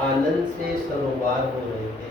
आनंद से सरोवर हो रहे थे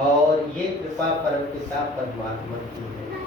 और ये कृपा परमपिता परमात्मा की है।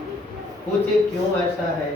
पूछे क्यों ऐसा है?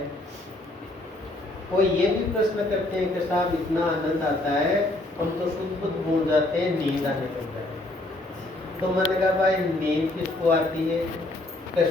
वो ये भी प्रश्न करते हैं कि साहब इतना आनंद आता है, हम तो खुद खुद भूल जाते हैं, नींद आने लगता है। तो मैंने कहा भाई नींद किसको आती है?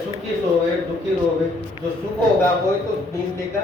सुखी सोवे दुखी रोवे, जो सुख होगा वही तो नींद देगा,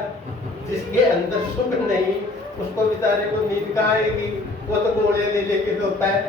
जिसके अंदर सुख नहीं उसको बेचारे को नींद कहाँ आएगी? वो तो गोले ले लेके सोता है।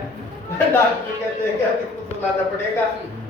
डॉक्टर कहते हैं कि अभी तो सुलाना पड़ेगा,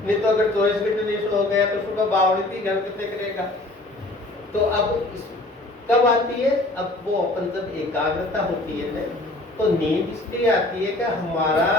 नहीं तो अगर 24 घंटे नहीं सो गया तो सुबह बावड़ी घर कितने करेगा। तो अब कब आती है? अब वो अपन जब एकाग्रता होती है ना, तो नींद इसलिए आती है कि हमारा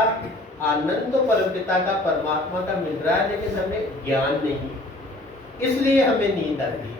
आनंद तो परमपिता का परमात्मा का मिल रहा है, लेकिन हमें ज्ञान नहीं, इसलिए हमें नींद आती है।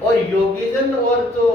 और योगीजन और जो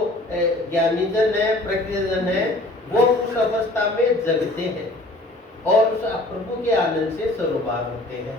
ज्ञानीजन है, प्रज्ञजन है, वो उस अवस्था में जगते हैं और उस प्रभु के आनंद से सरोवर होते हैं।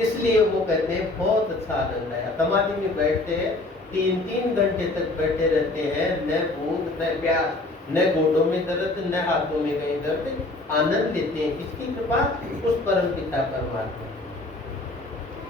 इसलिए वो कहते हैं बहुत अच्छा आनंद है। समाधि में बैठते हैं, 3-3 घंटे तक बैठे रहते हैं, न भूख न प्यास, न घोटों में दर्द न हाथों में कहीं दर्द, आनंद लेते हैं। किसकी कृपा? उस परम पिता परमात्मा।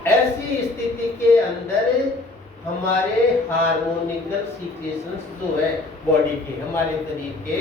ऐसी स्थिति के अंदर हमारे हार्मोनिकल सीक्रेशंस जो है बॉडी के, हमारे शरीर के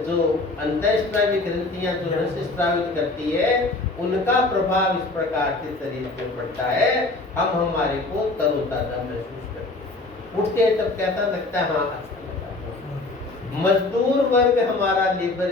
जो अंतःस्रावी ग्रंथियां जो रस स्रावित करती है, उनका प्रभाव इस प्रकार से शरीर पर पड़ता है। हम हमारे को तरोताजा महसूस करते हैं, उठते हैं तब कैसा लगता है? हाँ अच्छा लगता है। मजदूर वर्ग हमारा लेबर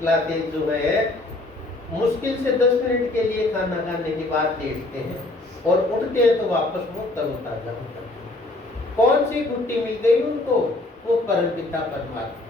क्लासेज जो है, मुश्किल से 10 मिनट के लिए खाना खाने के बाद लेटते हैं और उठते हैं तो वापस वो तरोताजा होता है। कौन सी छुट्टी मिल गई उनको? वो परमपिता परमात्मा।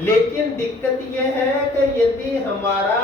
लेकिन दिक्कत यह है कि यदि हमारा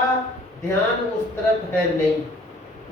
ध्यान उस तरफ है नहीं,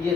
ये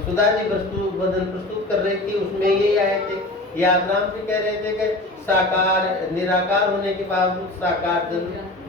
सुधा जी वदन प्रस्तुत कर रही थी, उसमें ये आए थे, यादराम जी कह रहे थे कि साकार निराकार होने के बावजूद साकार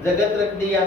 जगत रख दिया।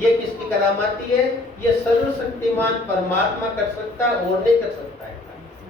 ये किसकी करामाती है? ये सर्वशक्तिमान परमात्मा कर सकता है और नहीं कर सकता है,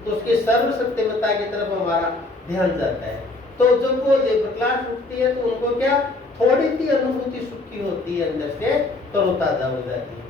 तो उसकी सर्वशक्तिमता की तरफ हमारा ध्यान जाता है। तो जब वो लेबर क्लास उठती है तो उनको क्या थोड़ी सी अनुभूति सुख की होती है, अंदर से तरोताजा हो जाती है।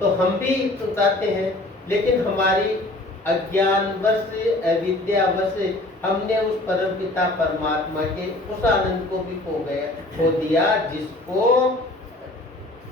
तो हम भी चाहते हैं, लेकिन हमारी अज्ञानवश अविद्यावश हमने उस परमपिता परमात्मा के उस आनंद को भी खो दिया, जिसको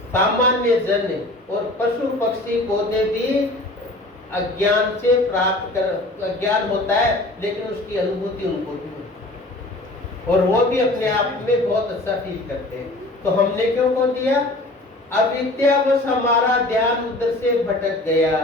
सामान्य जन और पशु पक्षी पौधे भी अज्ञान से प्राप्त कर, अज्ञान होता है लेकिन उसकी अनुभूति उनको भी होती है और वो भी अपने आप में बहुत अच्छा फील करते हैं। तो हमने क्यों खो दिया? अविद्यावश हमारा ध्यान उधर से भटक गया।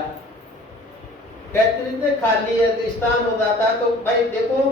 कहते थे खाली स्थान हो जाता, तो भाई देखो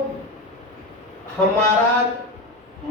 हमारा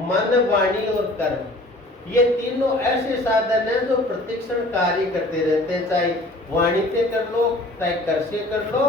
मन वाणी और कर्म ये तीनों ऐसे साधन हैं जो प्रतिक्षण कार्य करते रहते हैं, चाहे वाणी से कर लो, चाहे कर से कर लो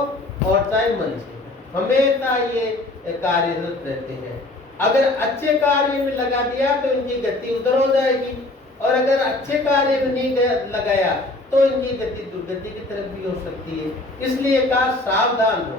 और चाहे मन से, हमेशा ये कार्यरत रहते हैं। अगर अच्छे कार्य में लगा दिया तो इनकी गति उधर हो जाएगी, और अगर अच्छे कार्य में नहीं लगाया तो इनकी गति दुर्गति की तरफ भी हो सकती है। इसलिए कहा सावधान हो।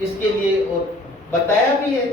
इसके लिए और बताया भी है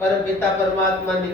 परमपिता परमात्मा ने,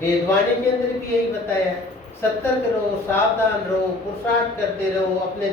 वेदवाणी के अंदर भी यही बताया है, सतर्क रहो, सावधान रहो, पुरुषार्थ करते रहो, अपने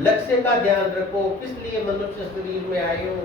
लक्ष्य का ध्यान रखो, किस लिए मनुष्य शरीर में आए हो,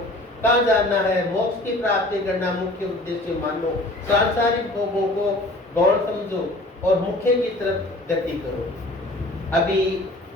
कहाँ जाना है, मोक्ष की प्राप्ति करना मुख्य उद्देश्य मानो, सांसारिक भोगों को गौण समझो और मुख्य की तरफ गति करो। अभी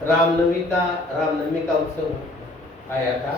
रामनवमी का उत्सव आया था,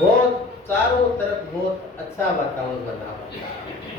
बहुत चारों तरफ बहुत अच्छा वातावरण बना हुआ था,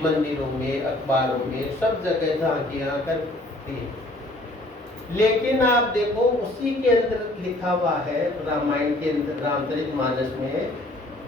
मंदिरों में, अखबारों में, सब जगह झांकियां करती। लेकिन आप देखो उसी के अंदर लिखा हुआ है, रामायण के अंदर रामचरितमानस में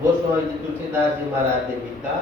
गोस्वामी तुलसीदास जी महाराज ने लिखा,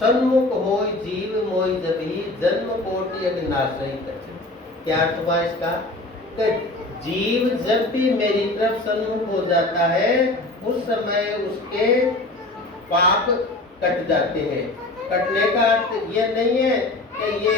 सन्मुख होय जीव मोय जभी जन्म कोटि अविनाशई कछन। क्या अर्थ हुआ इसका? कि जीव जब भी मेरी तरफ सन्मुख हो जाता है उस समय उसके पाप कट जाते हैं। कटने का अर्थ यह नहीं है कि ये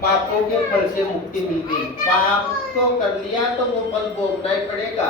पापों के फल से मुक्ति मिल गई, पाप तो कर लिया तो वो फल भोगना ही पड़ेगा।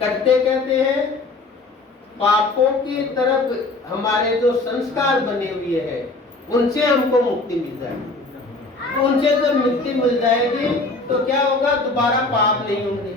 कटते कहते हैं पापों की तरफ हमारे जो संस्कार बने हुए हैं उनसे हमको मुक्ति मिल जाएगी। उनसे जब मुक्ति मिल जाएगी तो क्या होगा? दोबारा पाप नहीं होंगे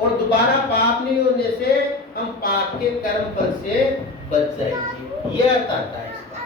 और दोबारा पाप नहीं होने से हम पाप के कर्म फल से बच जाएंगे। ये अर्थ आता है इसका।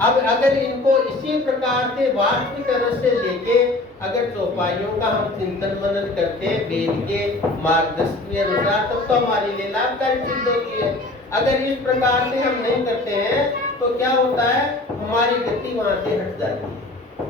अब अगर इनको इसी प्रकार से वास्तविक अर्थ से लेके अगर चौपाइयों का हम चिंतन मनन करते हैं वेद के मार्गदर्शन के अनुसार, तब तो हमारे लिए लाभकारी सिद्ध होती है। अगर इस प्रकार से हम नहीं करते हैं तो क्या होता है, हमारी गति वहां से हट जाती है,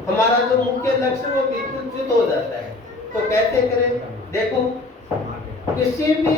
हमारा जो मुख्य लक्ष्य वो बिल्कुल च्युत हो जाता है। तो कैसे करें? देखो, किसी भी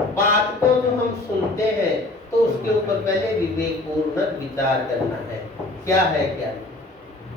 बात को जो हम सुनते हैं तो उसके ऊपर पहले विवेकपूर्वक विचार करना है, क्या है क्या।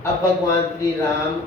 अब भगवान श्री राम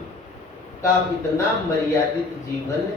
का इतना मर्यादित जीवन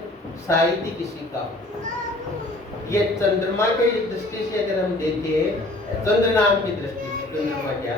शायद ही किसी का हो। ये चंद्रमा के दृष्टि से अगर हम देखें, चंद्र नाम की दृष्टि से, चंद्रमा क्या,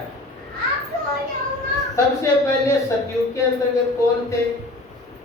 सबसे पहले सतयुग के अंतर्गत कौन थे?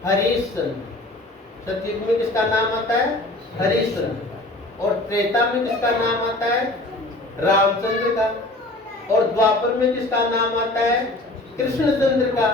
हरिश्चंद्र। सतयुग में किसका नाम आता है? हरिश्चंद्र। और त्रेता में किसका नाम आता है? रामचंद्र का। और द्वापर में किसका नाम आता है? कृष्णचंद्र का।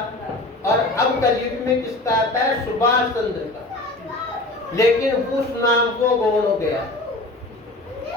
और अब कलयुग में किसका आता है? सुभाष चंद्र का। लेकिन उस नाम को गौण हो गया।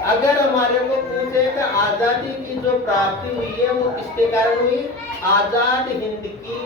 अगर हमारे को पूछे कि आजादी की जो प्राप्ति हुई है वो किसके कारण हुई? आजाद हिंद की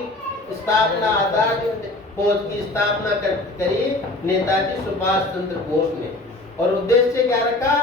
स्थापना, आजाद हिंद फौज की स्थापना करी नेताजी सुभाष चंद्र बोस ने। और उद्देश्य क्या रखा?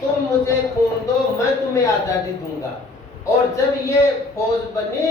तुम मुझे खून दो, मैं तुम्हें आजादी दूंगा। और जब ये फौज बनी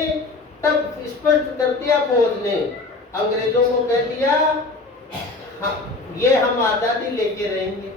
तब स्पष्ट कर दिया फौज ने, अंग्रेजों को कह दिया ये हम आजादी लेके रहेंगे,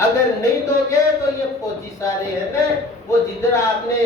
अगर नहीं दोगे तो ये फौजी सारे है ना, वो जिधर आपने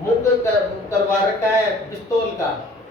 मुख करवा रखा है पिस्तौल का,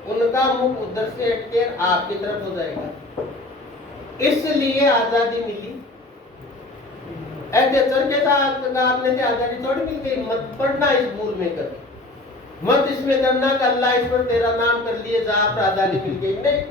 उनका मुख उधर से हटके आपकी तरफ हो जाएगा। इसलिए आजादी मिली। ऐसे चरखे आपने से आजादी थोड़ी मिल गई। मत पढ़ना इस भूल में कभी, मत इसमें करना कि अल्लाह इस पर तेरा नाम कर लिए जहां पर आजादी मिल गई। नहीं,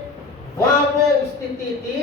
वहां वो स्थिति थी,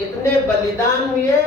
इतने बलिदान हुए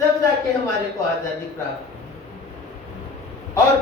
जब जाके हमारे को आजादी प्राप्त हुई। और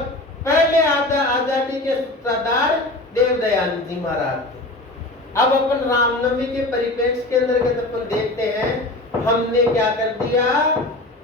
पहले आजादी के सूत्रधार देव दयानंद जी महाराज थे। अब अपन रामनवमी के परिप्रेक्ष्य के अंतर्गत अपन देखते हैं, हमने क्या कर दिया,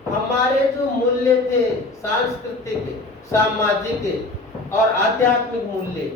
हमारे जो मूल्य थे सांस्कृतिक, सामाजिक और आध्यात्मिक मूल्य,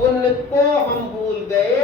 उनको हम भूल गए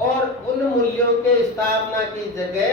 और उन मूल्यों के स्थापना की जगह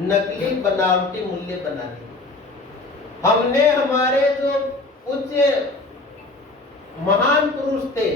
नकली बनावटी मूल्य बना दिए। हमने हमारे जो उच्च महान पुरुष थे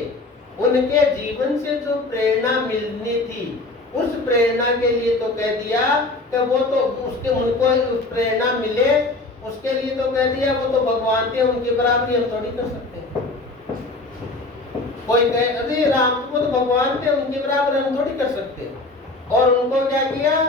उनके जीवन से जो प्रेरणा मिलनी थी, उस प्रेरणा के लिए तो कह दिया कि वो तो उसके उनको उस प्रेरणा मिले, उसके लिए तो कह दिया वो तो भगवान थे, उनकी बराबरी हम थोड़ी कर सकते हैं। कोई कहे अरे राम वो तो भगवान थे, उनकी बराबरी हम थोड़ी कर सकते। और उनको क्या किया,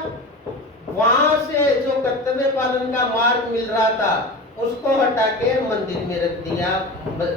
वहां से जो कर्तव्य पालन का मार्ग मिल रहा था उसको हटा के मंदिर में रख दिया,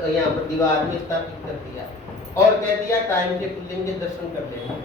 यहाँ पर दीवार में स्थापित कर दिया और कह दिया टाइम टेबल लेंगे, दर्शन कर लेंगे।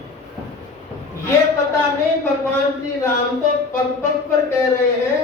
ये पता नहीं भगवान श्री राम तो पग पग पर कह रहे हैं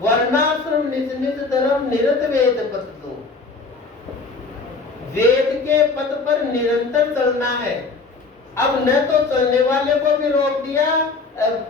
वर्णाश्रम निज निज धर्म निरत वेद पथ दो। वेद के पथ पर निरंतर चलना है। अब न तो चलने वाले को भी रोक दिया,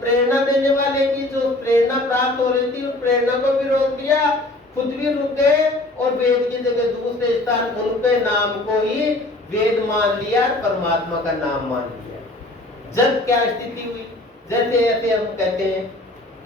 प्रेरणा देने वाले की जो प्रेरणा प्राप्त हो रही थी उस प्रेरणा को भी रोक दिया, खुद भी रुक गए और वेद की जगह दूसरे स्थान उनके नाम को ही वेद मान लिया, परमात्मा का नाम मान लिया। जब क्या स्थिति हुई, जैसे ऐसे हम कहते हैं,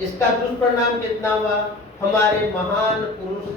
इसका दुष्परिणाम कितना हुआ, हमारे महान पुरुष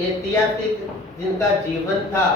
ऐतिहासिक जिनका जीवन था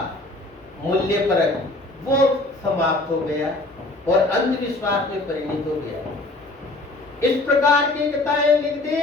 मूल्य परक, वो समाप्त हो गया और अंधविश्वास में परिणत हो गया। इस प्रकार की कथाएं लिख दी,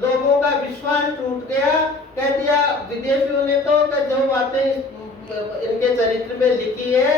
लोगों का विश्वास टूट गया। कह दिया विदेशियों ने तो जो बातें इनके चरित्र में लिखी है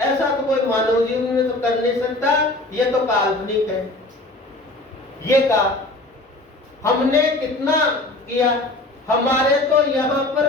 ऐसा तो कोई मानव जीवन में तो कर नहीं सकता, ये तो काल्पनिक है। ये कहा हमने कितना किया, हमारे तो यहाँ पर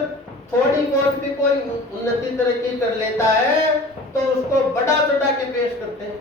थोड़ी बहुत भी कोई उन्नति तरक्की कर लेता है तो उसको बड़ा चढ़ा के पेश करते हैं,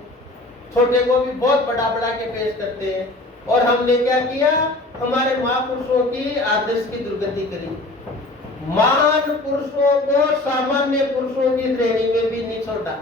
छोटे को भी बहुत बड़ा बड़ा के पेश करते हैं। और हमने क्या किया, हमारे महापुरुषों की आदर्श की दुर्गति करी। महान पुरुषों को सामान्य पुरुषों की श्रेणी में भी नहीं छोड़ा,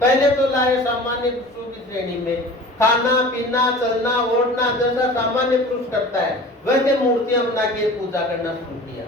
पहले तो लाए सामान्य पुरुषों की श्रेणी में, खाना पीना चलना ओढ़ना जैसा सामान्य पुरुष करता है वैसे मूर्तियां बना के पूजा करना शुरू किया।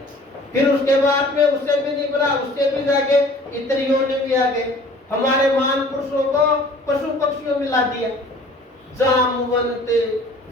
फिर उसके बाद में उससे भी नहीं बना, उससे भी जाके इत्रियों ने भी आगे हमारे महान पुरुषों को पशु पक्षियों में ला दिया। जामवंत,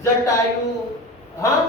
जटायु, हाँ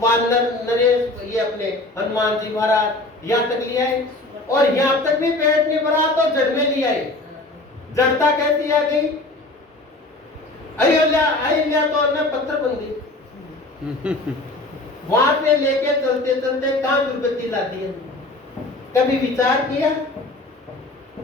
वानर नरेश, ये अपने हनुमान जी महाराज यहाँ तक ले आए। और यहाँ तक भी पेट नहीं भरा तो जड़ में ले आए। जड़ता कैसी आ गई? अयोध्या तो ने पत्थर बंदी वहां से लेके चलते चलते कहां दुर्गति लाती है। कभी विचार किया?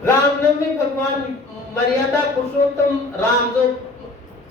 रामनवमी भगवान मर्यादा पुरुषोत्तम राम जो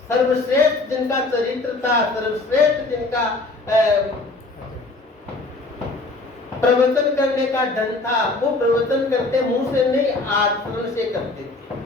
सर्वश्रेष्ठ जिनका चरित्र था, सर्वश्रेष्ठ जिनका प्रवचन करने का ढंग था, वो प्रवचन करते मुंह से नहीं आचरण से करते थे।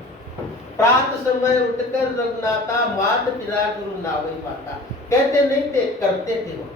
प्रात समय उठकर रघुनाथा मात पिता गुरु नावई माता, कहते नहीं थे, करते थे वो।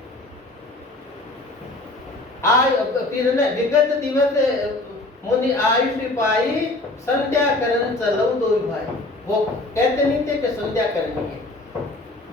फिर विगत दिवस मुनि आयुष पाई संध्या करन चलो दो भाई, वो कहते नहीं थे कि संध्या करनी है।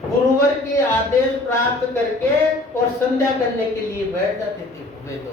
गुरुवर के आदेश प्राप्त करके और संध्या करने के लिए बैठ जाते थे वे तो।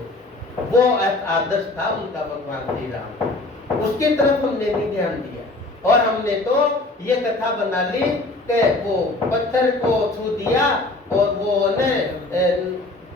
वो आदर्श था उनका भगवान श्री राम। उसकी तरफ हमने नहीं ध्यान दिया और हमने तो ये कथा बना ली कि वो पत्थर को छू दिया और वो ने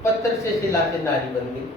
पत्थर से शिला के नारी बन गई।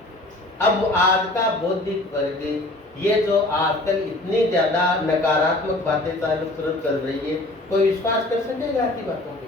अब आज का बौद्धिक वर्ग, ये जो आजकल इतनी ज्यादा नकारात्मक बातें चल रही है, कोई विश्वास कर सकेगा की बातों में?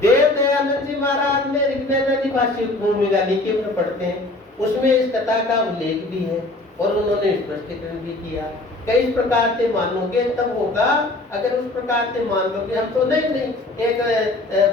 देव दयानंद जी महाराज ने ऋग्वेदी भाष्य भूमिका लिखे में पढ़ते हैं, उसमें इस कथा का उल्लेख भी है और उन्होंने स्पष्टीकरण भी किया। कई प्रकार से मानोगे तब होगा, अगर उस प्रकार से मान लोगे हम तो नहीं एक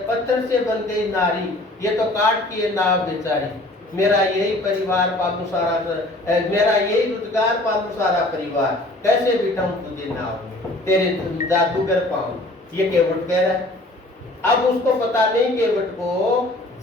पत्थर से बन गई नारी, ये तो काट के नाव बेचारी, मेरा यही परिवार पालू सारा, मेरा यही रोजगार पालू सारा परिवार, कैसे बिठाऊं तुझे नाव में, तेरे जादूगर पाऊं, ये केवट कह रहा है। अब उसको पता नहीं केवट को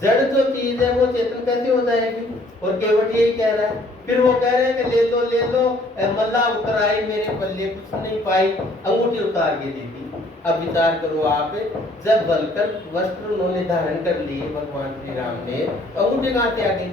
जड़ जो चीज है वो चेतन कैसे हो जाएगी, और केवट यही कह रहा है। फिर वो कह रहे हैं कि ले लो मल्ला उतर आई मेरे पल्ले कुछ नहीं पाई, अंगूठी उतार के दे दी। अब विचार करो आप, जब बलकर वस्त्र उन्होंने धारण कर लिए भगवान श्री राम ने, अंगूठी कहाँ से आ गई?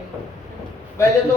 पहले तो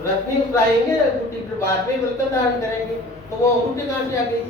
रत्नी उतराएंगे अंगूठी, फिर बाद में बलकर धारण करेंगे, तो वो अंगूठी कहाँ से आ गई?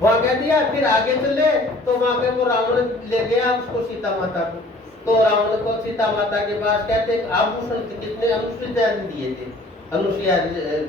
वहां कह दिया। फिर आगे चले तो वहां पे वो रावण ले गया उसको सीता माता को, तो रावण को सीता माता के पास कहते आभूषण कितने अनुसुईया ने दिए थे। अनुसुईया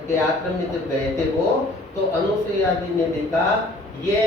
के आश्रम में जब गए थे वो, तो अनुसुईया जी ने देखा ये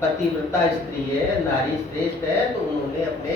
पतिव्रता स्त्री है, नारी श्रेष्ठ है, तो उन्होंने अपने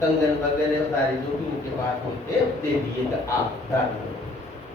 कंगन वगैरह सारे जो भी उनके पास होते दे दिए आप धारण।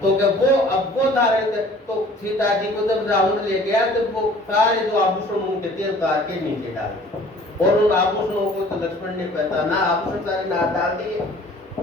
तो जब वो अब वो धारण, तो सीता जी को जब रावण ले गया तो वो सारे जो आभूषण उनके थे उतार के नीचे डाल दिए, और उन आभूषणों को तो लक्ष्मण ने पहचाना, आभूषण सारे ना डाल दिए।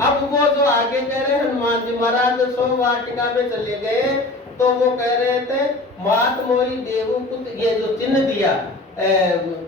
अब वो जो आगे कह रहे हनुमान जी महाराज 100 वाटिका में चले गए, तो वो कह रहे थे मात मोरी देवो कुत, ये जो चिन्ह दिया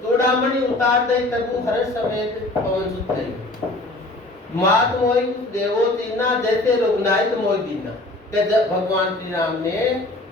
चूड़ामणि उतार दे तबु हर समेत पवन सुत गई। मात मोरी देवो तीना जैसे रुग्नायत मोई दीना, जब भगवान श्री राम ने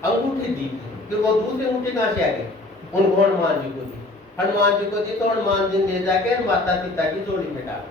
अंगूठी दी थी, फिर वो दूसरी अंगूठी कहाँ से आ गई? उन हनुमान जी को दी। हनुमान जी को दी तो हनुमान जी ने जाके माता सीता की जोड़ी में डाल,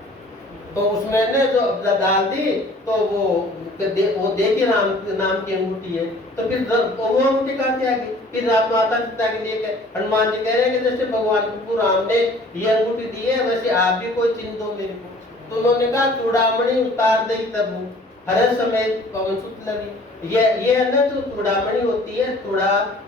तो उसमें ने जो डाल दी, तो वो देखिए नाम की अंगूठी है, तो फिर वो अंगूठी कहाँ से आ गई? फिर माता सीता के लिए हनुमान जी कह रहे हैं कि जैसे भगवान को राम ने ये अंगूठी दी है, वैसे आप भी कोई चिन्ह दो मेरे को। तो उन्होंने कहा चूड़ामणि उतार दे तब हर समय पवन सुत लगी। ये है ना जो चूड़ामणि होती है, चूड़ा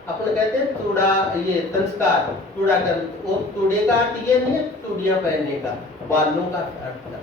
अपन कहते हैं चूड़ा, ये संस्कार चूड़ा कर, वो चूड़े का अर्थ ये नहीं है चूड़ियां पहनने का, बालों का अर्थ है।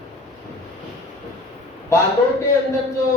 बालों के अंदर जो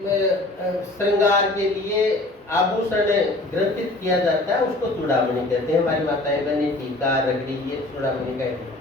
श्रृंगार के लिए आभूषण ग्रथित किया जाता है उसको चूड़ामणि कहते हैं। हमारी माताएं बने टीका रगड़ी, ये चूड़ामणि कहते हैं।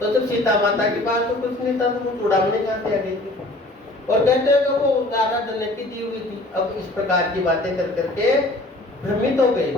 तो जब सीता माता के पास तो कुछ नहीं था, तो वो चूड़ामणि कहाँ से आ गई थी? और कहते हैं कि वो उतारा डलने की दी हुई थी। अब इस प्रकार की बातें कर करके भ्रमित हो गए।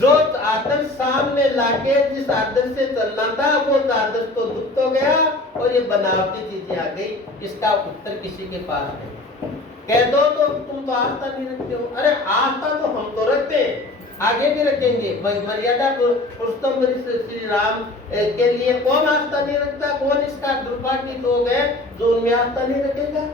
जो आदर्श सामने लाके जिस आदर्श से चलना था वो आदर्श तो लुप्त हो गया और ये बनावटी चीजें आ गई। इसका उत्तर किसी के पास नहीं। कह दो तो तुम तो आस्था नहीं रखते हो। अरे आस्था तो हम तो रखते हैं, आगे भी रखेंगे। मर्यादा पुरुषोत्तम श्री राम के लिए कौन आस्था नहीं रखता? कौन इसका दुर्भाग्य लोग है जो उनमें आस्था नहीं रखेगा?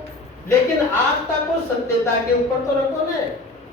लेकिन आस्था को सत्यता के ऊपर तो रखो ना।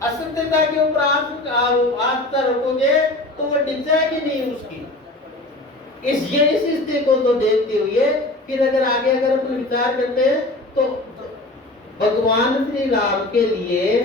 असत्यता के ऊपर आस्था रखोगे तो वो डिग जाएगी नहीं उसकी। इस स्थिति को तो देखते हुए फिर अगर आगे अगर अपन विचार करते हैं तो भगवान श्री राम के लिए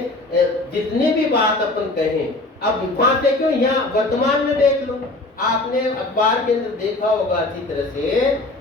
जितनी भी बात अपन कहें, अब वहां देखो, यहाँ वर्तमान में देख लो। आपने अखबार के अंदर देखा होगा अच्छी तरह से,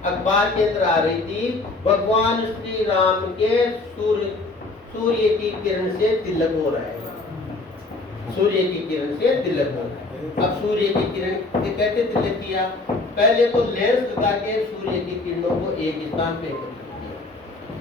अखबार के अंदर आ रही थी भगवान श्री राम के सूर्य की किरण से तिलक हो रहा है। सूर्य की किरण से तिलक हो रहा है। अब सूर्य की किरण कैसे तिलक किया? पहले तो लेंस लगा के सूर्य की किरणों को एक स्थान पे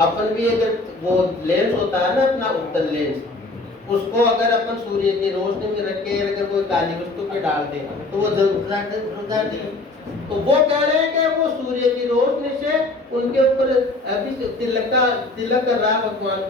अपन भी अगर वो लेंस होता है ना अपना उत्तल लेंस, उसको अगर अपन सूर्य की रोशनी में रख के अगर कोई काली वस्तु पे डाल दे तो वो जल जाती है। तो वो कह रहे हैं कि वो सूर्य की रोशनी से उनके ऊपर अभी तिलक कर रहा भगवान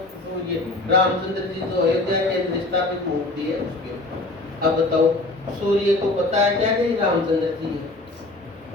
ये रामचंद्र जी जो अयोध्या के अंदर स्थापित मूर्ति है उसके ऊपर। अब बताओ, सूर्य को पता है क्या कि रामचंद्र जी है,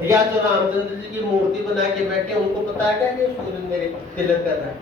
या जो रामचंद्र जी की मूर्ति बना के बैठे उनको पता है क्या कि सूर्य मेरे तिलक कर रहा है?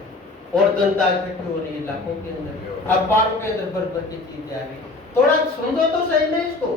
और जनता इकट्ठी हो रही है लाखों के अंदर, अखबारों के अंदर भर की चीजें आ रही। थोड़ा समझो तो सही नहीं इसको।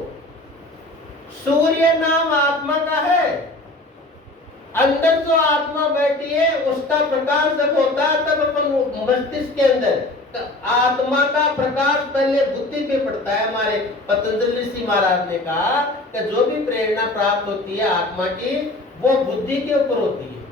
सूर्य नाम आत्मा का है, अंदर जो आत्मा बैठी है उसका प्रकाश जब होता है तब अपन मस्तिष्क के अंदर आत्मा का प्रकाश पहले बुद्धि पे पड़ता है। हमारे पतंजलि ऋषि महाराज ने कहा कि जो भी प्रेरणा प्राप्त होती है आत्मा की वो बुद्धि के ऊपर होती है,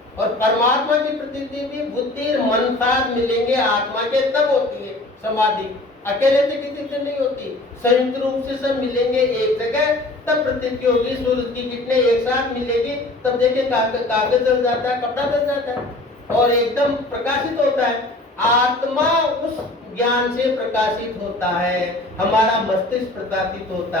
और परमात्मा की प्रतीति भी बुद्धि और मन साथ मिलेंगे आत्मा के तब होती है समाधि। अकेले से किसी से नहीं होती, संयुक्त रूप से सब मिलेंगे एक जगह तब प्रतीति होगी। सूरज की किरणें एक साथ मिलेगी तब देखिए कागज जल जाता है, कपड़ा जल जाता है और एकदम प्रकाशित होता है। आत्मा उस ज्ञान से प्रकाशित होता है, हमारा मस्तिष्क प्रकाशित होता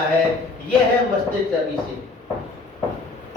है। यह है मस्तिष्क अभिषेक।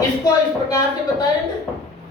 इसको इस प्रकार से बताएं ना,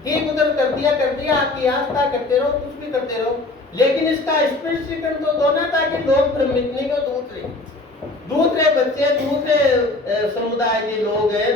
ठीक उधर कर दिया आपकी आस्था करते रहो, कुछ भी करते रहो, लेकिन इसका स्पष्टीकरण तो दो ना ताकि लोग भ्रमित नहीं हो। दूसरे बच्चे दूसरे समुदाय के लोग हैं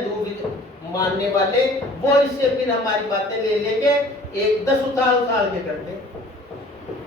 मानने वाले, वो इससे फिर हमारी बातें ले लेके एक 10 उछाल के करते।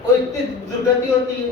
और इतनी दुर्गति होती है,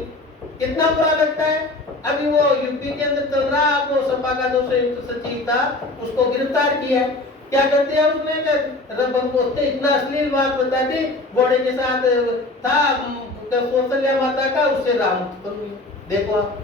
कितना बुरा लगता है। अभी वो यूपी के अंदर चल रहा, वो सपा का जो संयुक्त सचिव था उसको गिरफ्तार किया। क्या करते हैं उसने इतना अश्लील बात बता दी, घोड़े के साथ था कौशल्या माता का, उससे राम देखो आप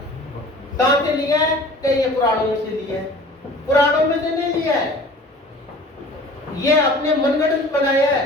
कहां से लिया है? कहीं ये पुराणों में से लिया है, पुराणों में से नहीं लिया है, ये अपने मनगढ़ंत बनाया है।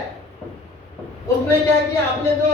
उसने क्या किया, अपने जो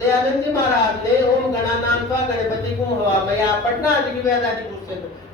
दयानंद जी महाराज ने ओम गणानाम का गणपति को हवा पटना आदि की वेदादि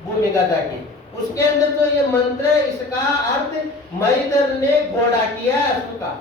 भूमिका जाके उसके अंदर जो ये मंत्र है इसका अर्थ मईधर ने घोड़ा किया अश्व का,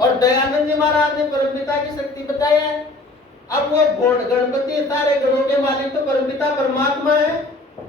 और दयानंद जी महाराज ने परमपिता की शक्ति बताया है। अब वो गणपति सारे गणों के मालिक तो परमपिता परमात्मा है,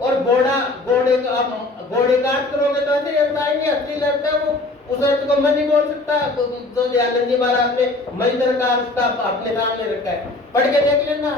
और घोड़े का अर्थ करोगे तो ऐसे अर्थ आएंगे, असली अर्थ है वो, उस अर्थ को मैं नहीं बोल सकता। तो दयानंद जी महाराज ने मईधर का उसका अपने सामने रखा है, पढ़ के देख लेना।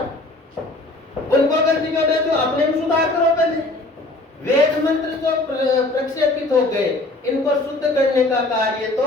उनको अगर दिखोगे तो अपने में सुधार करो। पहले वेद मंत्र जो प्रक्षेपित हो गए इनको शुद्ध करने का कार्य तो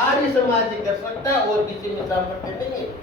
आर्य समाज ही कर सकता है, और किसी में सामर्थ्य नहीं है।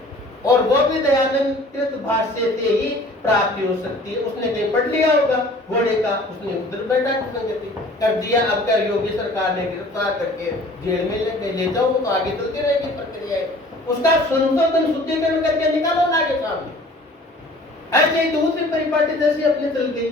और वो भी दयानंद कृत भाष्य से ही प्राप्ति हो सकती है। उसने कहीं पढ़ लिया होगा घोड़े का, उसने उधर बैठा कर दिया। अब क्या योगी सरकार ने गिरफ्तार करके जेल में ले जाओ तो आगे चलती रहेगी प्रक्रिया, उसका संशोधन शुद्धिकरण करके निकालो ना आगे सामने। ऐसे दूसरी परिपाटी जैसी अपने चल गई।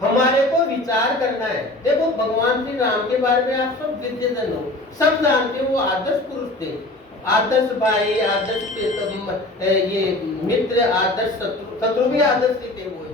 हमारे को विचार करना है। देखो भगवान श्री राम के बारे में आप सब विद्यजन हो, सब जानते हो, वो आदर्श पुरुष थे, आदर्श भाई, आदर्श ये मित्र, आदर्श शत्रु भी आदर्श थे। वो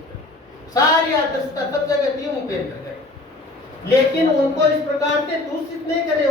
सारी आदर्शता सब जगह थी उनके अंतर्गत, लेकिन उनको इस प्रकार से दूषित नहीं करे।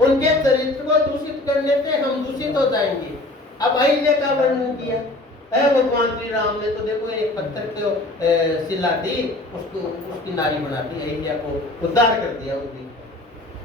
उनके चरित्र को दूषित करने से हम दूषित हो जाएंगे। अब अहिल्या का वर्णन किया है भगवान श्री राम ने, तो देखो एक पत्थर को शिला दी, उसको उसकी नारी बना दी, अहिल्या को उद्धार कर दिया उनकी।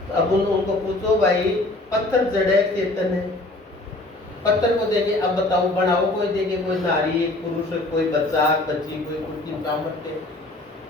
तो अब उनको पूछो भाई, पत्थर जड़ है चेतन है, पत्थर को देखे, अब बताओ बनाओ कोई देखे, कोई नारी, एक पुरुष, कोई बच्चा, बच्ची, कोई सामर्थ्य,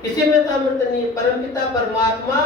किसी में सामर्थ्य नहीं है। परमपिता परमात्मा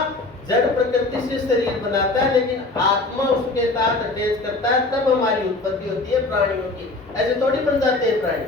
जड़ प्रकृति से शरीर बनाता है, लेकिन आत्मा उसके साथ अटैच करता है, तब हमारी उत्पत्ति होती है प्राणियों की। ऐसे थोड़ी बन जाते हैं प्राणी,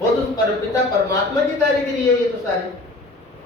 वो तो परमपिता परमात्मा की कारीगरी है ये तो सारी।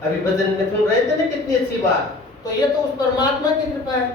अभी भजन में सुन रहे थे ना कितनी अच्छी बात, तो ये तो उस परमात्मा की कृपा है।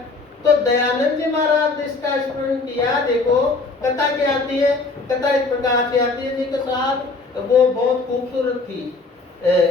तो दयानंद जी महाराज ने इसका स्मरण किया। देखो कथा क्या आती है, कथा इस प्रकार से आती है जी के साथ वो बहुत खूबसूरत थी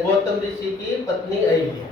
गौतम ऋषि की पत्नी अहिल्या।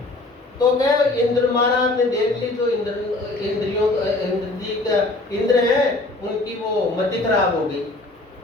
तो क्या इंद्र महाराज ने देख ली, जो इंद्रियों इंद्र जी का इंद्र है उनकी वो मति खराब हो गई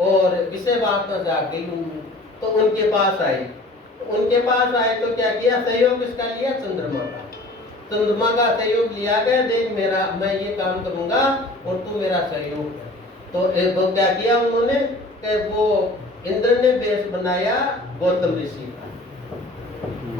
और विषय वासना जाग गई, तो उनके पास आई। तो क्या किया, सहयोग किसका लिया, चंद्रमा का। चंद्रमा का सहयोग लिया गया, देख मेरा मैं ये काम करूंगा और तू मेरा सहयोग कर। तो क्या किया उन्होंने कि वो इंद्र ने वेश बनाया गौतम ऋषि का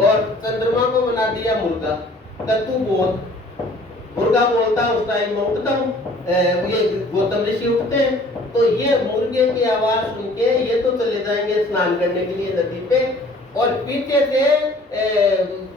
और चंद्रमा को बना दिया मुर्गा। तू बोल, मुर्गा बोलता उस टाइम में उठता हूँ, ये गौतम ऋषि उठते हैं। तो ये मुर्गे की आवाज सुन के ये तो चले जाएंगे स्नान करने के लिए नदी पे, और पीछे से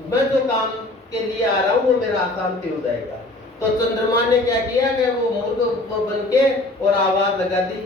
मैं जो काम के लिए आ रहा हूँ वो मेरा अशांति हो जाएगा। तो चंद्रमा ने क्या किया कि वो मुर्ग बन के और आवाज लगा दी,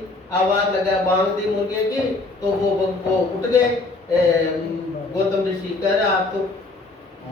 बांध दी मुर्गे की। तो वो उठ गए। गौतम ऋषि कह रहे आप तो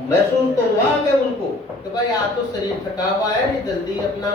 महसूस तो हुआ कि उनको कि भाई आप तो शरीर थका हुआ है, नहीं जल्दी अपना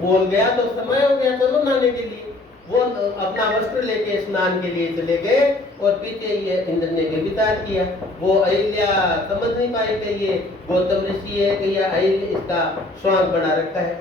बोल गया तो समय हो गया, चलो नहाने के लिए। वो अपना वस्त्र लेके स्नान के लिए चले गए और पीछे ये इंद्र ने भी विचार किया। वो अहिल्या समझ नहीं पाई कि ये गौतम ऋषि है कि या अहिल्या इसका स्वांग बना रखा है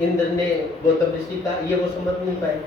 इंद्र ने गौतम ऋषि का, ये वो समझ नहीं पाए।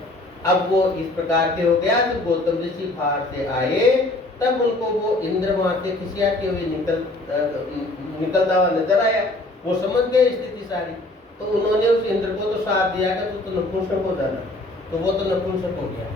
अब वो इस प्रकार के हो गया। जब गौतम ऋषि बाहर से आए तब उनको वो इंद्र वहां से खिसियाते हुए निकलता हुआ नजर आया। वो समझ गए स्थिति सारी। तो उन्होंने उस इंद्र को तो श्राप दिया कि तू तो नपुंसक हो जाना, तो वो तो नपुंसक हो गया।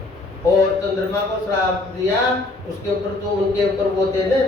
और चंद्रमा को श्राप दिया, उसके ऊपर तो उनके ऊपर वो थे ना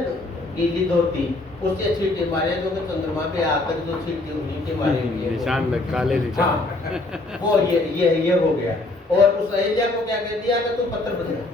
गीली धोती, उससे छींटे मारे, जो कि चंद्रमा पे आकर जो छींटे उन्हीं के मारे निशान काले निशान। हाँ, वो ये हो गया। और उस अहिल्या को क्या कह दिया कि तू पत्थर बन जा,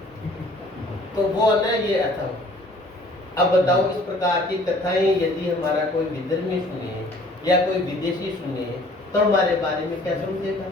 तो वो ना ये ऐसा। अब बताओ इस प्रकार की कथाएं यदि हमारा कोई विधर्मी सुने या कोई विदेशी सुने तो हमारे बारे में क्या समझेगा।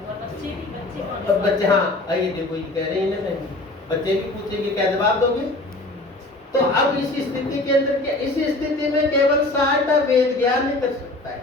बच्चे हाँ आइए देखो ये कह रहे हैं ना, बच्चे भी पूछेंगे क्या जवाब दोगे। तो अब इस स्थिति के अंदर क्या, इस स्थिति में केवल सहायता वेद ज्ञान नहीं कर सकता है।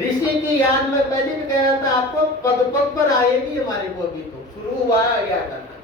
ऋषि की याद में पहले भी कह रहा था आपको, पग पग पर आएगी हमारे को, अभी तो शुरू हुआ याद करना।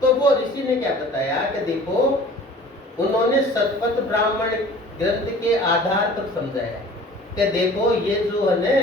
तो वो ऋषि ने क्या बताया कि देखो उन्होंने शतपथ ब्राह्मण ग्रंथ के आधार पर समझाया कि देखो ये जो है ना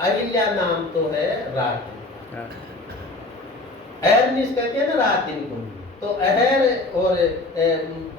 अहिल्या नाम तो है रात्रि, अहरनिश कहते हैं ना रात्रि को। तो अहर और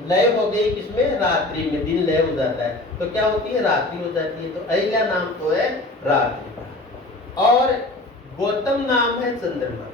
लय हो गई किसमें, रात्रि में, दिन लय हो जाता है तो क्या होती है, रात्रि हो जाती है। तो अहिल्या नाम तो है रात्रि का, और गौतम नाम है चंद्रमा।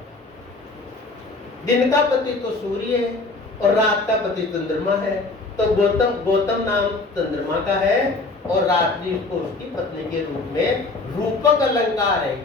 दिन का पति तो सूर्य है और रात का पति चंद्रमा है। तो गौतम नाम चंद्रमा का है और रात्रि उसको उसकी पत्नी के रूप में, रूपक अलंकार है।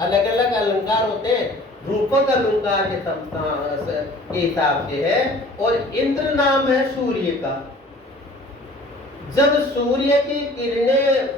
अलग अलग अलंकार होते हैं, रूपक अलंकार के हिसाब से है। और इंद्र नाम है सूर्य का। जब सूर्य की किरणें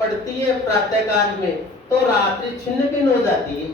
पड़ती है प्रातः काल में तो रात्रि छिन्न भिन्न हो जाती है,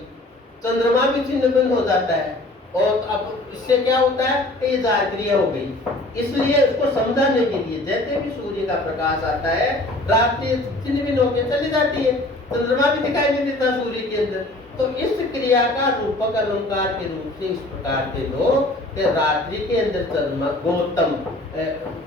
चंद्रमा भी छिन्न भिन्न हो जाता है। और अब इससे क्या होता है कि ये जार क्रिया हो गई। इसलिए उसको समझाने के लिए जैसे भी सूर्य का प्रकाश आता है रात्रि छिन्न भिन्न होकर चली जाती है, चंद्रमा भी दिखाई नहीं देता सूर्य के अंदर। तो इस क्रिया का रूपक अलंकार के रूप से इस प्रकार के लो कि रात्रि के अंदर चंद्रमा गौतम,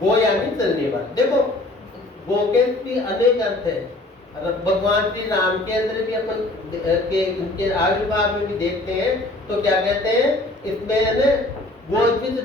गो यानी चलने वाला। देखो गो के भी अनेक अर्थ है। भगवान श्री राम के अंदर भी अपन के उनके आविर्भाव में भी देखते हैं तो क्या कहते हैं इसमें, गोजित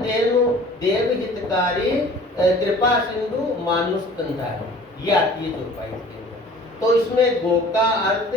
देव हितकारी कृपा सिंधु मानुष कंधारी, ये आती है चौपाई के अंदर। तो इसमें गो का अर्थ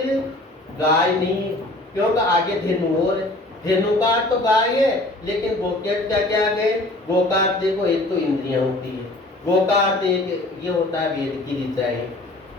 गाय नहीं, क्योंकि आगे धेनु और धेनु का अर्थ तो गाय है, लेकिन गो के क्या गए, गो का अर्थ देखो एक तो इंद्रियां होती है, गो का अर्थ एक ये होता है वेद की ऋचाएं,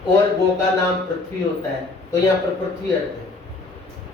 और गो का नाम पृथ्वी होता है। तो यहाँ पर पृथ्वी अर्थ है।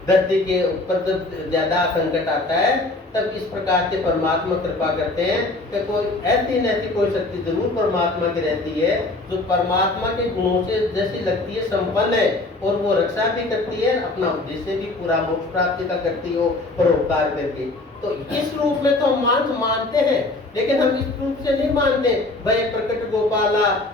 धरती के ऊपर जब ज्यादा संकट आता है तब इस प्रकार से परमात्मा कृपा करते हैं कि कोई ऐसी न ऐसी कोई शक्ति जरूर परमात्मा की रहती है जो परमात्मा के गुणों से जैसी लगती है संपन्न है और वो रक्षा भी करती है, अपना उद्देश्य भी पूरा मोक्ष प्राप्ति का करती हो परोपकार करके। तो इस रूप में तो हम मानते हैं, लेकिन हम इस रूप से नहीं मानते भय प्रकट गोपाला,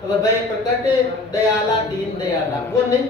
भय प्रकट दयाला दीन दयाला, वो नहीं।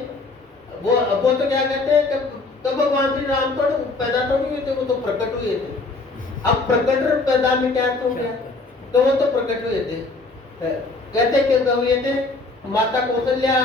वो तो क्या कहते हैं कि तब भगवान श्री राम तो पैदा थोड़ी हुए थे, वो तो प्रकट हुए थे। अब प्रकट पैदा में क्या हो गया, तो वो तो प्रकट हुए थे। कहते कि हुए थे, माता कौशल्या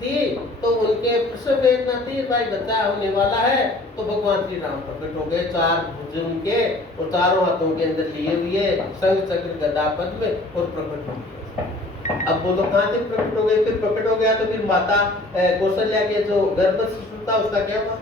थी तो उनके प्रसव वेदना थी, भाई बच्चा होने वाला है, तो भगवान श्री राम प्रकट हो गए, 4 भुज उनके और चारों हाथों के अंदर लिए हुए शंख चक्र गदा पद्म और प्रकट हो गए। अब वो तो कहाँ से प्रकट हो गए, फिर प्रकट हो गया तो फिर माता कौशल्या के जो गर्भ शिशु था उसका क्या हुआ,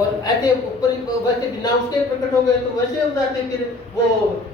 और ऐसे ऊपर वैसे बिना उसके प्रकट हो गए तो वैसे हो जाते। फिर वो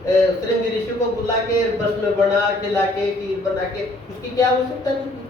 श्रृंगी ऋषि को बुला के बस में बना खिला के खीर बना के, उसकी क्या आवश्यकता नहीं थी,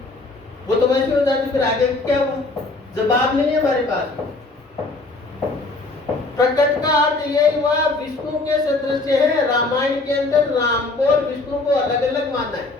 वो तो वैसे हो जाती। फिर आगे क्या हुआ, जवाब नहीं है हमारे पास। प्रकट का अर्थ ये हुआ विष्णु के सदृश है। रामायण के अंदर राम को और विष्णु को अलग अलग माना है।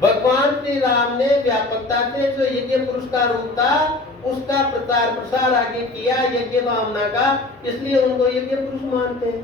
भगवान श्री राम ने व्यापकता से जो यज्ञ पुरुष का रूप था उसका प्रचार प्रसार आगे किया यज्ञ भावना का, इसलिए उनको यज्ञ पुरुष मानते हैं।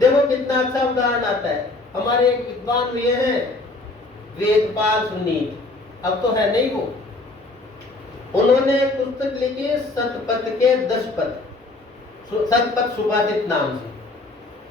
देखो कितना अच्छा उदाहरण आता है। हमारे एक विद्वान हुए हैं वेदपाल सुनीत, अब तो है नहीं वो, उन्होंने एक पुस्तक लिखी सतपथ के 10 पद, सतपथ सुभाषित नाम से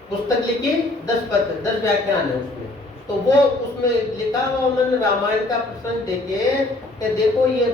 पुस्तक लिखी, 10 पद 10 व्याख्यान है उसमें। तो वो उसमें लिखा हुआ उन्होंने रामायण का प्रसंग देखे कि देखो ये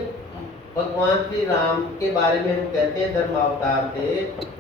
भगवान श्री राम के बारे में हम कहते हैं धर्म अवतार थे,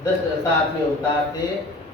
10 साथ में अवतार थे।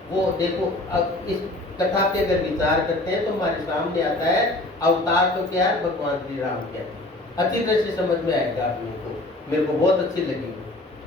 वो देखो अब इस कथा पे अगर विचार करते हैं तो हमारे सामने आता है अवतार तो क्या है, भगवान श्री राम क्या है। अच्छी तरह से समझ में आएगा अपने को, मेरे को बहुत अच्छी लगी।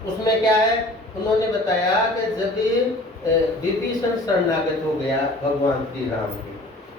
उसमें क्या है, उन्होंने बताया कि जब विभीषण शरणागत हो गया भगवान श्री राम के,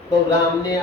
तो राम ने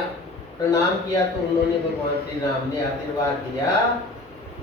प्रणाम किया तो उन्होंने भगवान श्री राम ने आशीर्वाद दिया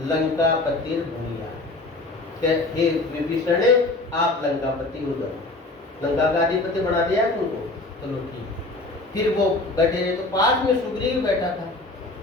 लंकापति भूमिया, हे विभीषण आप लंकापति हो जाओ, लंका का अधिपति बना दिया उनको। चलो ठीक। फिर वो बैठे रहे तो पास में सुग्रीव बैठा था,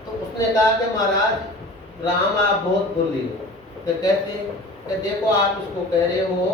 तो उसने कहा कि महाराज राम आप बहुत बोल रहे हो। तो कहते कि देखो आप इसको कह रहे हो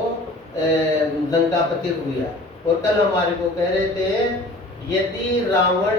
लंकापति हुआ, और कल हमारे को कह रहे थे यदि रावण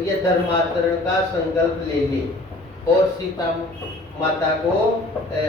ये धर्माचरण का संकल्प ले ले और सीता माता को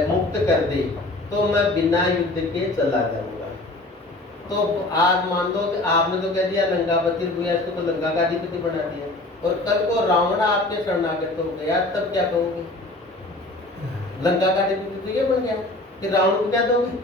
मुक्त कर दे तो मैं बिना युद्ध के चला जाऊंगा। तो आज मान लो कि आपने तो कह दिया लंकापति हुआ, इसको तो लंका का अधिपति बना दिया, और कल को रावण आपके शरणागत हो गया, तब क्या कहोगे? लंका का अधिपति तो ये बन गया, फिर रावण को क्या दोगे?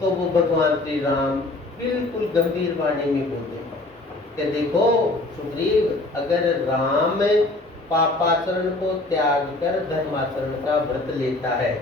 तो वो भगवान श्री राम बिल्कुल गंभीर वाणी में बोलते हैं कि देखो सुग्रीव, अगर राम पापाचरण को त्याग कर धर्माचरण का व्रत लेता है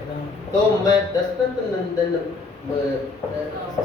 तो मैं दशरथ नंदन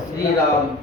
श्री राम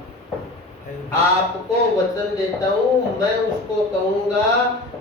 आपको वचन देता हूँ, मैं उसको कहूंगा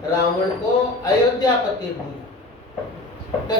रावण को अयोध्यापति भूमि,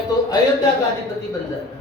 तो अयोध्या का अधिपति बन जाता।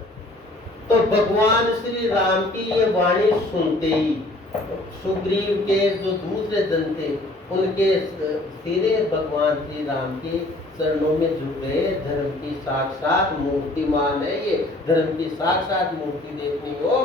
तो भगवान श्री राम की ये वाणी सुनते ही सुग्रीव के जो दूसरे जन थे उनके सिरे भगवान श्री राम के चरणों में झुक गए। धर्म की साक्षात मूर्तिमान है ये, धर्म की साक्षात मूर्ति देखनी हो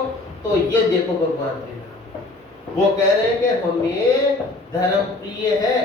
तो ये देखो भगवान श्री राम। वो कह रहे हैं कि हमें धर्म प्रिय है,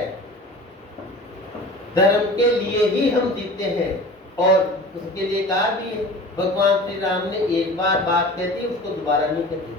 धर्म के लिए ही हम जीते हैं, और उसके लिए कहा भी है भगवान श्री राम ने एक बार बात कहती उसको दोबारा नहीं कहती।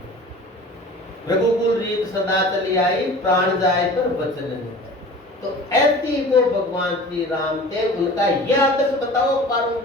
रघुकुल रीत सदा चली आई, प्राण जाए पर वचन नहीं। तो ऐसी वो भगवान श्री राम थे, उनका यह आदर्श बताओ पारो,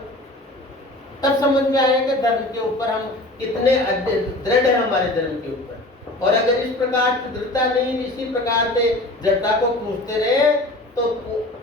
तब समझ में आएगा धर्म के ऊपर हम कितने दृढ़ है हमारे धर्म के ऊपर। और अगर इस प्रकार की दृढ़ता नहीं, इसी प्रकार से दृढ़ता को पूछते रहे तो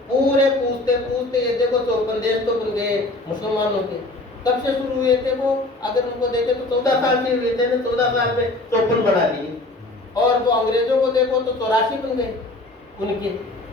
पूरे पूछते पूछते ये देखो 54 देश तो बन गए मुसलमानों के। कब से शुरू हुए थे वो? अगर उनको देखे तो 14 साल से हुए थे ना, 14 साल में 54 बना लिए। और वो अंग्रेजों को देखो तो 84 बन गए उनके।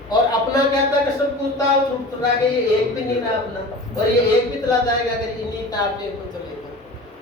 और अपना क्या था कि सब कुछ था, छुटा के ये एक भी नहीं रहा अपना, और ये एक भी चला जाएगा अगर इन्हीं ताप पे चलेगा।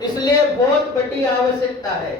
इसलिए बहुत बड़ी आवश्यकता है।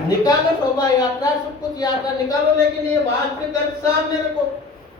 निकालो शोभा यात्रा, सब कुछ यात्रा निकालो, लेकिन ये वास्तविक अर्थ सामने रखो।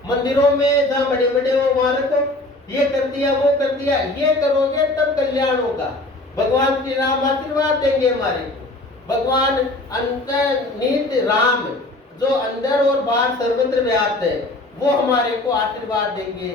मंदिरों में जहाँ बड़े बड़े हो वहां रखो, ये कर दिया वो कर दिया, ये करोगे तब कल्याण होगा। भगवान श्री राम आशीर्वाद देंगे हमारे को। भगवान अंतर्निहित राम जो अंदर और बाहर सर्वत्र व्याप्त है, वो हमारे को आशीर्वाद देंगे।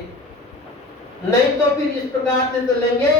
नहीं तो फिर इस प्रकार से चलेंगे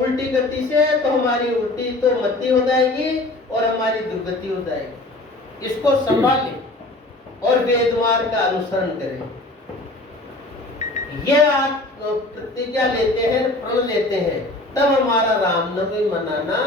उल्टी गति से, तो हमारी उल्टी तो मति हो जाएगी और हमारी दुर्गति हो जाएगी। इसको संभालें और वेद मार्ग का अनुसरण करें। ये आप प्रतिज्ञा लेते हैं, प्रण लेते हैं, तब हमारा रामनवमी मनाना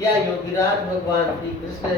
या योगीराज भगवान श्री कृष्ण,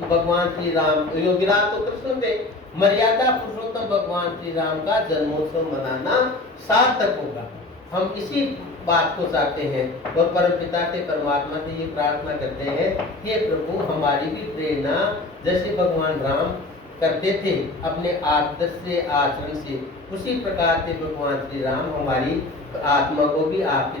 भगवान श्री राम, योगीराज तो कृष्ण थे, मर्यादा पुरुषोत्तम भगवान श्री राम का जन्मोत्सव मनाना सार्थक होगा। हम इसी बात को चाहते हैं और परमपिता से, परमात्मा से ये प्रार्थना करते हैं कि हे प्रभु, हमारी भी प्रेरणा जैसे भगवान राम करते थे अपने आदर्श से, आचरण से, उसी प्रकार से भगवान श्री राम हमारी आत्मा को भी आपकी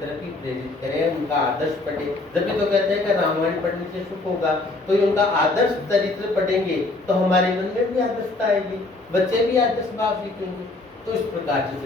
तरफ ही प्रेरित करें, उनका आदर्श पढ़े। जब भी तो कहते हैं कि रामायण पढ़ने से सुख होगा, तो उनका आदर्श चरित्र पढ़ेंगे तो हमारे मन में भी आदर्शता आएगी, बच्चे भी आदर्श भाव सीखेंगे। तो इस प्रकार से,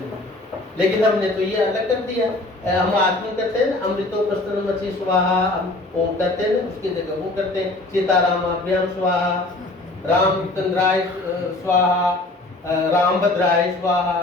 लेकिन हमने तो ये अलग कर दिया। हम आत्मा करते हैं, अमृतो प्रसन्न मची स्वाहा, हम ओम करते हैं, उसकी जगह वो करते हैं सीतारामाभ्याम स्वाहा, रामचंद्राय स्वाहा, रामभद्राय स्वाहा।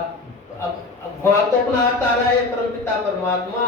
अब वहां तो अपना अर्थ आ रहा है, परमपिता परमात्मा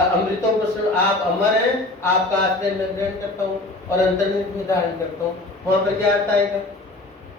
अमृतो प्रसन्न, आप अमर हैं, आपका आश्रय मैं ग्रहण करता हूँ और अंतर्निहित में धारण करता हूँ। वहां पर क्या अर्थ आएगा?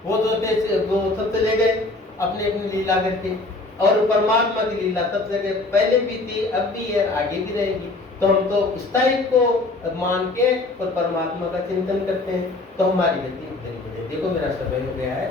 वो जो सब चले गए अपनी अपनी लीला करके, और परमात्मा की लीला तब जगह पहले भी थी, अब भी है, आगे भी रहेगी। तो हम तो स्थायी को मान के और परमात्मा का चिंतन करते हैं, तो हमारी गति उतनी बढ़े। देखो मेरा समय हो गया है।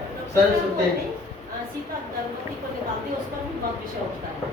सीता गणपति को निकालती है, उस पर भी बहुत विषय उठता है।